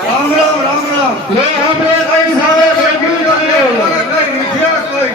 राम राम राम राम ले हमरे कई सारे बेबी करे कई मिठिया कोई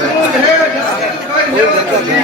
दूध है कोई लेवा कोई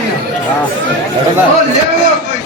हां लेवा कोई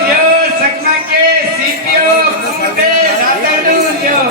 લ્યો સકમા કે સીપીઓ કુમતે દાતડુ લ્યો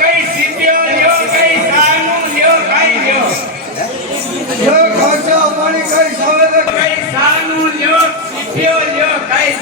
કઈ સીપીઓ લ્યો કઈ સાનું લ્યો કઈ લ્યો ખાચા પાણી કઈ સાવે કઈ સાનું લ્યો સીપીઓ લ્યો કઈ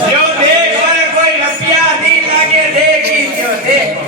લ્યો દેખ મારે કોઈ રૂપિયા દી લાગે દેખી લ્યો દેખો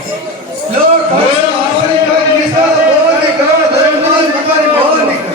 લો ખાચા પાણી કઈ નિસા બોલ નિકળો ધર્માલ મકર બોલ નિકળો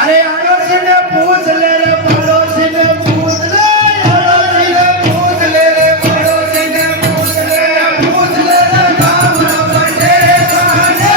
अरे आड़ोसी ने पूछ ले रे पड़ोसी ने पूछ ले आड़ोसी ने पूछ ले रे पड़ोसी ने पूछ ले रे काम न बटे काने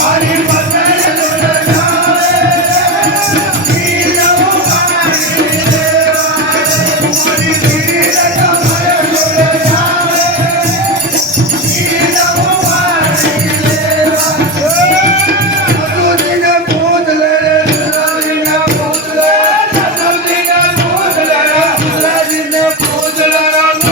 हरी पतन जावे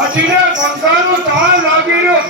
અટીને પંખાનું તાળ લાગી રહ્યો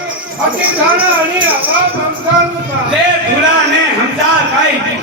અટી ખાના અને હવા પંખાનું તાળ લે ધુલા ને હમદા કાઈ એ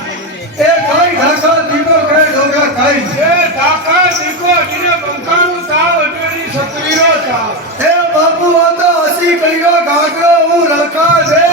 કઈ ઢાકા દીકો કરે ડોગા કઈ એ ઢાકા દીકો અટીને પંખાનું તાળ અટેની સત્રીનો તાળ એ બાપુ આ તો હસી કઈનો ઘાઘરો હું રખા દે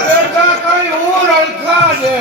બેટા કઈ હું રખા દે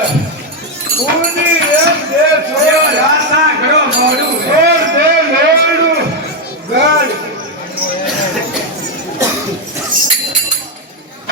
ઉની એક દે છોડ્યો રાસા ઘરો મોડું એક દે લેડું ગાડ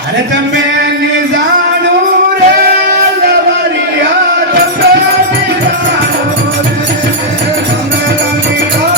અરે તમે નિજાણો રે લવરિયા તમે નિજાણો રે તમે નિજાણો રે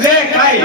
લે કાઈ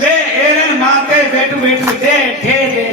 લે એરન માથે બેઠું બેઠું દે ઠે દે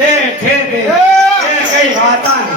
એ કઈ વાતા ને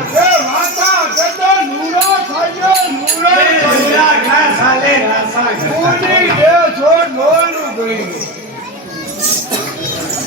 લે ધુલા ઘા સાલે રાસા ઘર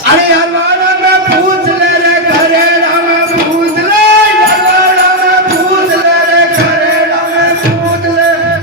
अरे हमारा में पूछ ले रे घरेड़ा में पूछ ले घरेड़ा में पूछ ले रे घरेड़ा में पूछ ले रे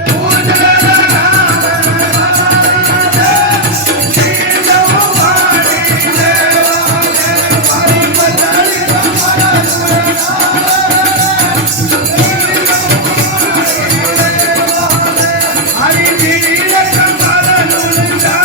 हरी धीरे कमरा लुटा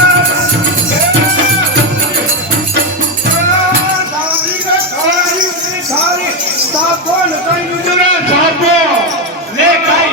લે કાઈ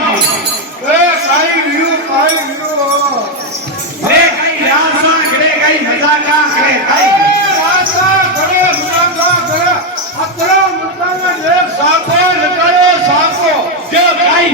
લે કાઈ રાસા ઘરે કાઈ મજા કા કરે કાઈ જો કાઈ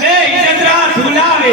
લે ઇજરા ધુલા વે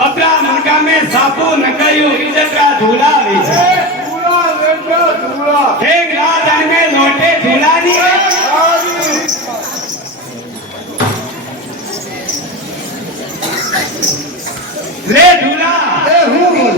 अपना मुनका में सापो न कयो इजरा धुला वे एक रात में लौटे धुला नी ले धुला એ હું બોલ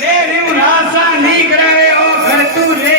ले रे रासा नहीं करे ओ करतू रे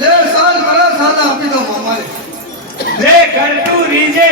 લે સાલ બરા સાલા આપી દો મામાને ले करतू रीजे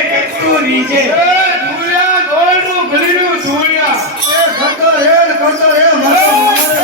એ ખતો હેડ કરતો એ મારા મામાને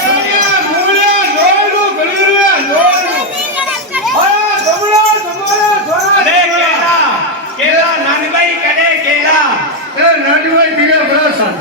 ले केला नानबाई कड़े केला એ નાનીભાઈ બીજા બરા સાલ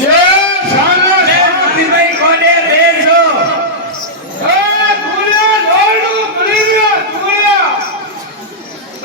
ले नानबाई कोने देशो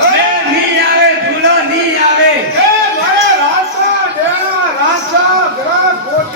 ले नहीं आवे धुलो नहीं आवे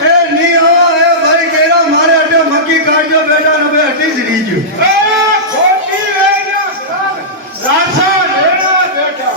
એ ની હો એ ભાઈ કેરા મારે અટે મકી કાઢજો બેટા ને બે હટી જ રીજો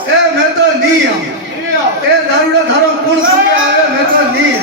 એ મેં તો ની આમ એ દારૂડા થારો પૂણ પૂકે આવે મેં તો ની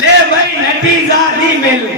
ले भाई नटी जा नहीं मेले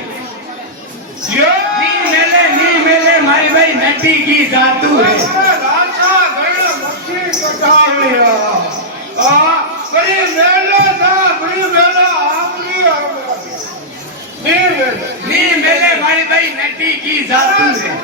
नहीं मेले मारी भाई नटी की जातू है नहीं मेले मारी भाई नटी की जातू है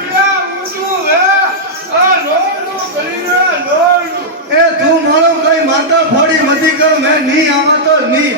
એ તું મારો કઈ માતા ફોડી મતી કર મેં ની આવા તો ની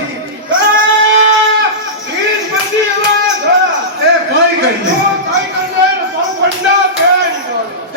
એ કોઈ કરી દે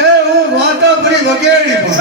એ હું વાતા પરી વગેડી પણ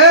એ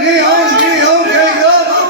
ની આવું કહી ગયો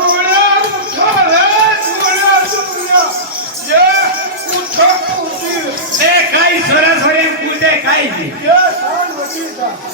ले काई सरस हरे कूदे काई दी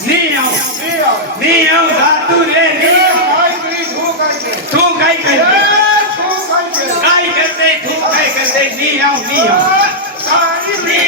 नहीं आओ जातू रे नहीं तू काई करते नहीं आओ नहीं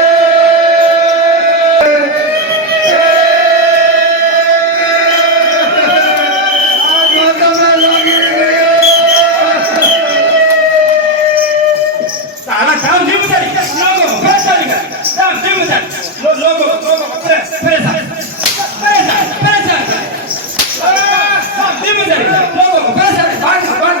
मिनट लोगों को परेशान बंद लोगों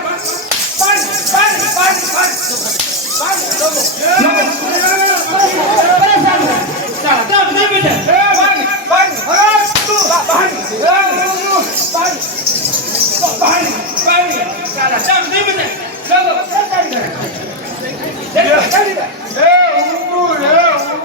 परेशान चल 10 मिनट बंद चल 10 मिनट लोगों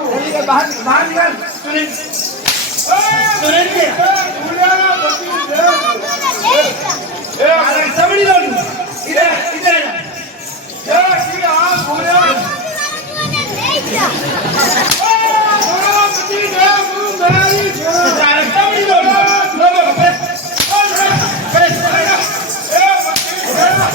परेशान बाहर निकल सुनील समझी लो इधर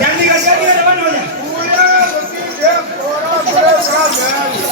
जल्दी कर बंद हो जाए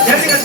जल्दी कर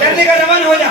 जल्दी कर रवाना हो जा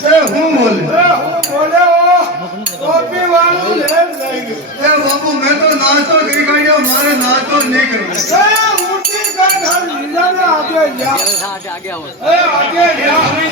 હું બોલે બાપુ મેં તો નાસ્તો કરી કાઢ્યો મારે નાસ્તો નહીં કરવો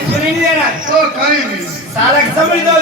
सुनी नहीं दे रहा તો કઈ નહીં साला समझ दो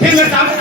फिर मैं सामने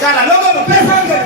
चला लोगों को परेशान कर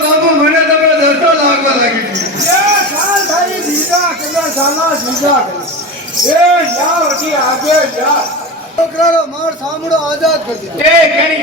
બાપુ મને તમે દસ્તો લાગવા લાગી છોકરાનો માર સાંભળો આઝાદ કરી દીધો ए करी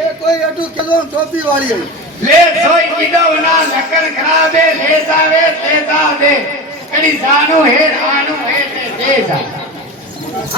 એ કોઈ અટુ કેલો ટોપી વાળી આવી ले सोई कीदो ना लकड़ खराबे ले जावे कड़ी जानो है आनो है दे जा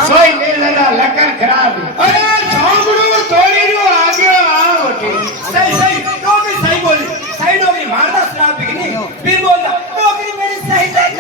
सोई ले लगा लकड़ खराबे अरे झांगड़ू तोड़ी रो आगे आ उठे सही नौकरी सही बोली सही नौकरी मारदा शराब बिकनी फिर बोलता नौकरी मेरी सही तक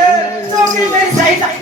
नौकरी मेरी सही तक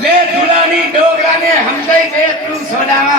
ले दुलानी डोगरा ने हमसे दे तू सोडावा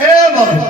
એ બાપુ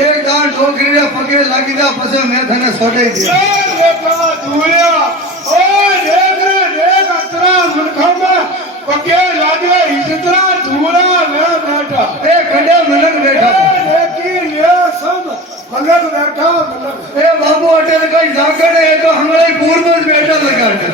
એક દાણ ઢોકરીને પગે લાગી દા પછી મેં તને છોડાઈ દે એ કડે મલક બેઠા એ બાપુ અટેલ કઈ જાગડે એ તો હમણાં પૂર્વ જ બેઠા લગાડે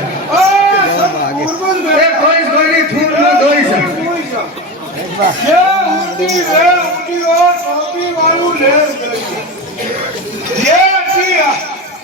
એ કોઈની થૂક ન ધોઈ શકે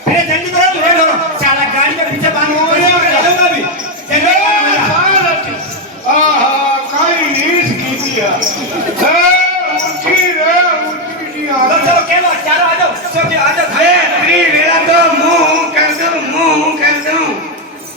अरे जल्दी करो ले लो साला गाड़ी के पीछे बांध हो गया चलूंगा भी चलो चलो केलो चारो आ जाओ सब आ जाओ ए फ्री वेला तो मुंह कर दूं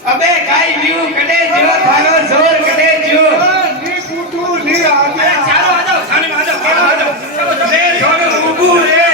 अबे गाय व्यू कटे जो थारो जोर कटे जो अरे चारो आ जाओ खाने में आ जाओ केलो आ जाओ चलो चलो ए छोड़ो उबू रे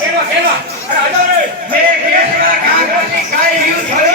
केलो अरे आ जाओ रे मेरे केस का कागज गाय व्यू थोड़ी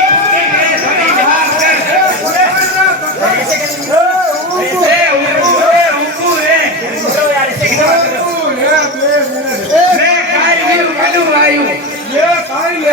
जवाब कर ए उबू रे चलो यार ऐसे क्या मैं गाय व्यू कलू आयु એ ખાઈ લે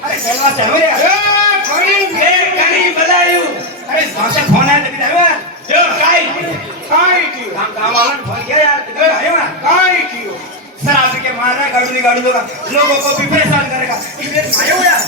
अरे चलवा चलो रे ए कनी बलायु अरे भाषा फोन आया तभी आया जो काई काम वाला फोन किया यार तभी आया सर आप के मारना गाड़ी दोगा लोगों को भी परेशान करेगा इसलिए आयो यार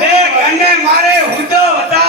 ले गन्ने मारे हुदो बता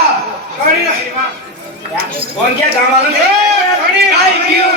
कौन क्या गाँव वालों ने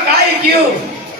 काई क्यों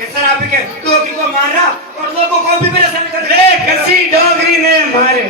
सर आप के तो किनको मारा और लोगों को भी परेशान कर ले कसी डोगरी ने मारे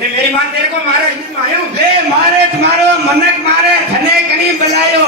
मेरी मां तेरे को मारा इसमें आयो ले मारे तुम्हारो मनक मारे धने कनी बजायो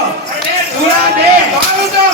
धूला दे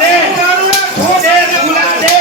दे धूला दे धूला दे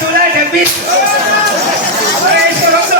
दूल्हा डब्बी अरे इसको रोक दो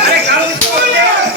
अरे कालू इसको रोक दो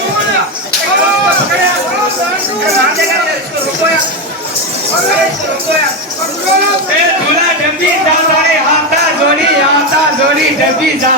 दूल्हा डब्बी जा तारे हाथा जोड़ी डब्बी जा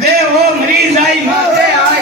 ले वो मरीज आई माथे आई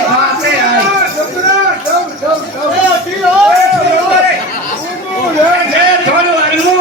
ले थोड़ू अरमू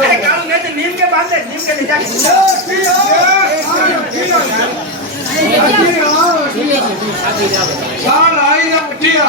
अरे कालू नहीं तो नीम के बांध दे नीम के ले जा ચાલ આઈ ના પટિયા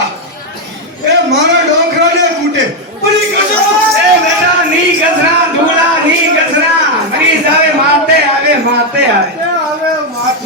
એ મારા ડોકરાને કૂટે પડી ગયો ए बेटा नी गजरा धूला नी गजरा मरीज आवे माते आवे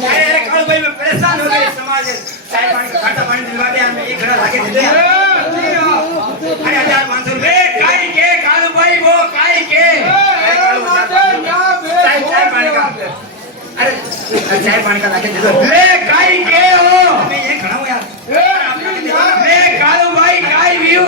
अरे कालू भाई मैं परेशान हो गया समाज चाय पानी का खर्चा पानी दिलवा दे हमें एक घड़ा लाके दे दे अरे 1500 ले काई के कालू भाई वो काई के चाय पानी का अरे चाय पानी का लाके दे दो ले काई के हो मैं ये खड़ा हूं यार ले कालू भाई काई व्यू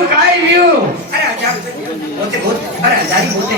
अरे 1000 होते बहुत अरे 1000 ही होते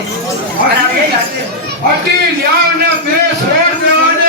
और आप ये लाते અટી લ્યાવ ને બે છોડ દેવાને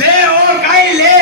ले ओ काई ले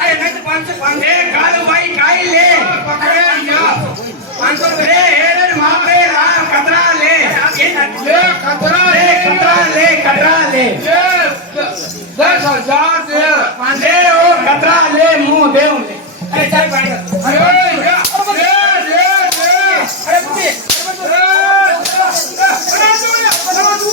अरे नहीं तो 500 ले कालू भाई काई ले પકડે લ્યા 500 ले हेरन मापे राम कतरा ले आप ये लाते લે કતરા ले कतरा ले લે 10,000 દે ले ओ कतरा ले मुंह देव ले अरे चाय पानी का અરે દે अरे पूछे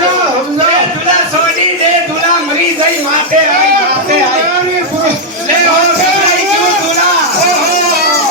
दूल्हा सोनी दे दूल्हा मरी गई माते आई ले ओ कतराई क्यों दूल्हा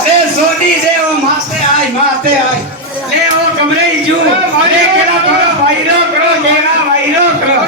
ले सोनी दे ओ माते आई ले ओ कमरे जू ले केरा करो वायरो करो केरा वायरो करो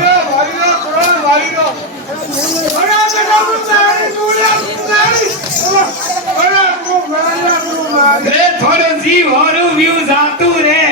ले थोड़ो जीव होरू व्यू जातू रे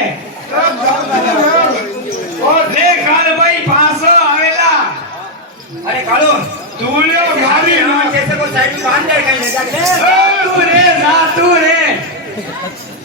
ले काल भाई पासो आवेला अरे कालू ધૂળ્યો मारी મારી ना जैसे को साइड में बांध कर कहीं ले जा जातू रे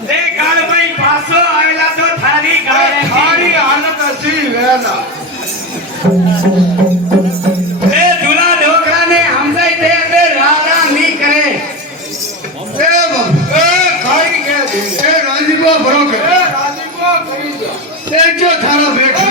ले काल भाई पासो आवेला तो थारी गाय થારી હાલત હતી વેલા ले दूल्हा ढोकरा ने हमसे दे राधा नहीं करे એ બાપ એ ખાઈ કે એ રાજીબો ભરો કે राजीव करी दो તે જો થારો બેઠો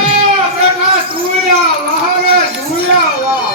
बेटा धूलिया वहां धूलिया वाह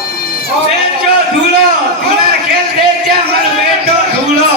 बेचो दूल्हा खेल दे जा मन बेटो धूलो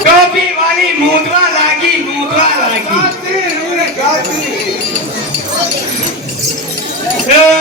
टोपी वाली मूदवा लागी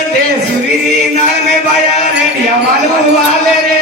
दे सुरी नाल में बाया रेडिया मालू वाले रे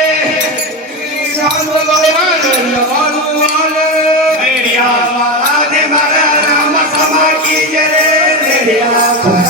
रेडिया वाला दे मारा राम समा की जरे रेडिया वाला